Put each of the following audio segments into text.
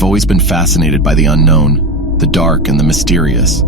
I've always been fascinated by the unknown, the dark and the mysterious.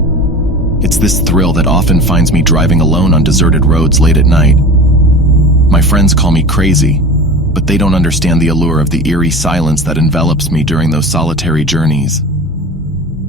It's this thrill that often finds me driving alone on deserted roads late at night. My friends call me crazy, but they don't understand the allure of the eerie silence that envelops me during those solitary journeys.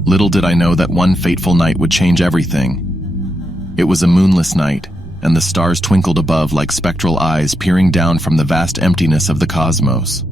Little did I know that one fateful night would change everything. It was a moonless night, and the stars twinkled above like spectral eyes peering down from the vast emptiness of the cosmos.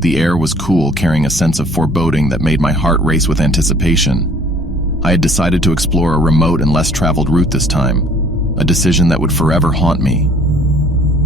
The air was cool, carrying a sense of foreboding that made my heart race with anticipation. I had decided to explore a remote and less traveled route this time, a decision that would forever haunt me.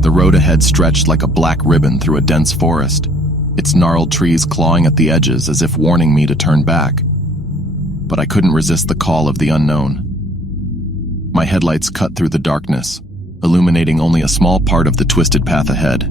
The road ahead stretched like a black ribbon through a dense forest, its gnarled trees clawing at the edges as if warning me to turn back. But I couldn't resist the call of the unknown. My headlights cut through the darkness, illuminating only a small part of the twisted path ahead.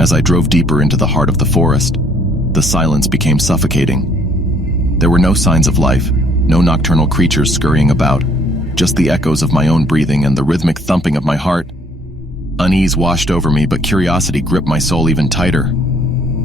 As I drove deeper into the heart of the forest, the silence became suffocating. There were no signs of life, no nocturnal creatures scurrying about, just the echoes of my own breathing and the rhythmic thumping of my heart. Unease washed over me, but curiosity gripped my soul even tighter.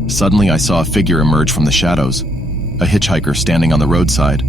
Suddenly, I saw a figure emerge from the shadows, a hitchhiker standing on the roadside.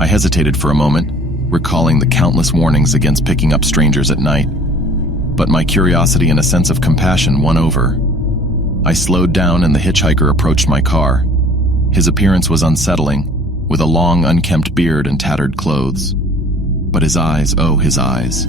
I hesitated for a moment, recalling the countless warnings against picking up strangers at night. But my curiosity and a sense of compassion won over. I slowed down and the hitchhiker approached my car. His appearance was unsettling, with a long, unkempt beard and tattered clothes. But his eyes, oh, his eyes.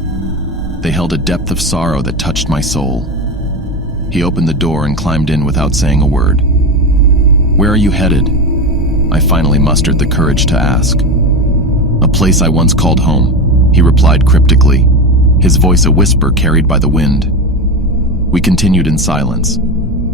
They held a depth of sorrow that touched my soul. He opened the door and climbed in without saying a word. "Where are you headed?" I finally mustered the courage to ask. "A place I once called home," he replied cryptically, his voice a whisper carried by the wind. We continued in silence,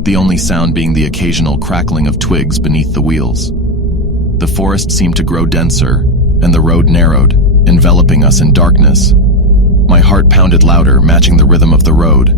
the only sound being the occasional crackling of twigs beneath the wheels. The forest seemed to grow denser, and the road narrowed, enveloping us in darkness. My heart pounded louder, matching the rhythm of the road.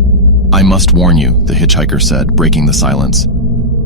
"I must warn you," the hitchhiker said, breaking the silence.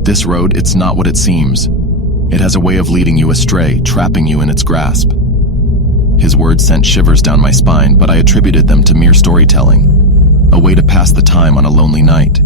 "This road, it's not what it seems. It has a way of leading you astray, trapping you in its grasp." His words sent shivers down my spine, but I attributed them to mere storytelling, a way to pass the time on a lonely night.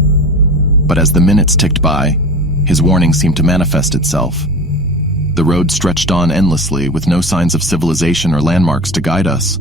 But as the minutes ticked by, his warning seemed to manifest itself. The road stretched on endlessly, with no signs of civilization or landmarks to guide us.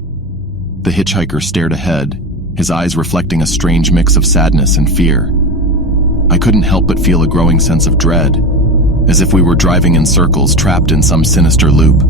The hitchhiker stared ahead, his eyes reflecting a strange mix of sadness and fear. I couldn't help but feel a growing sense of dread, as if we were driving in circles, trapped in some sinister loop.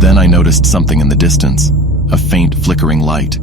Then I noticed something in the distance, a faint, flickering light.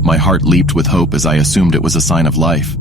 My heart leaped with hope as I assumed it was a sign of life,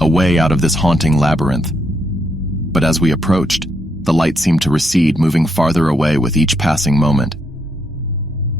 a way out of this haunting labyrinth. But as we approached, the light seemed to recede, moving farther away with each passing moment.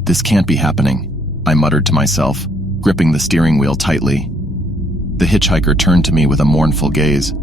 "This can't be happening," I muttered to myself, gripping the steering wheel tightly. The hitchhiker turned to me with a mournful gaze.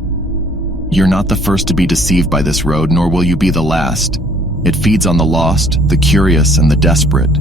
"You're not the first to be deceived by this road, nor will you be the last. It feeds on the lost, the curious, and the desperate."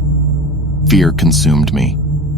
Fear consumed me,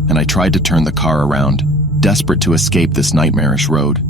and I tried to turn the car around, desperate to escape this nightmarish road.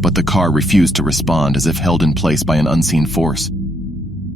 But the car refused to respond, as if held in place by an unseen force.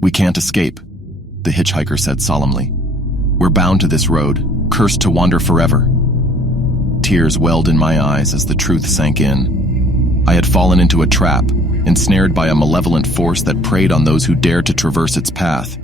"We can't escape," the hitchhiker said solemnly. "We're bound to this road, cursed to wander forever." Tears welled in my eyes as the truth sank in. I had fallen into a trap, ensnared by a malevolent force that preyed on those who dared to traverse its path.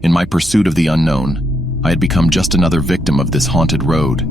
In my pursuit of the unknown, I had become just another victim of this haunted road.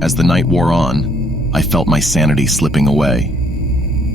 As the night wore on, I felt my sanity slipping away.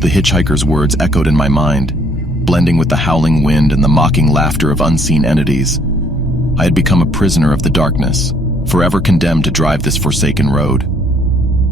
The hitchhiker's words echoed in my mind, blending with the howling wind and the mocking laughter of unseen entities. I had become a prisoner of the darkness, forever condemned to drive this forsaken road.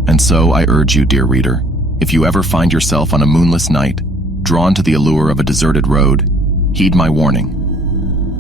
And so I urge you, dear reader, if you ever find yourself on a moonless night, drawn to the allure of a deserted road, heed my warning.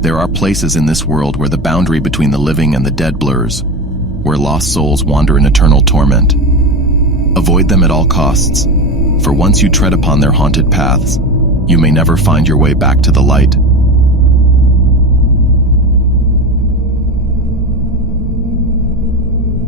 There are places in this world where the boundary between the living and the dead blurs, where lost souls wander in eternal torment. Avoid them at all costs, for once you tread upon their haunted paths, you may never find your way back to the light.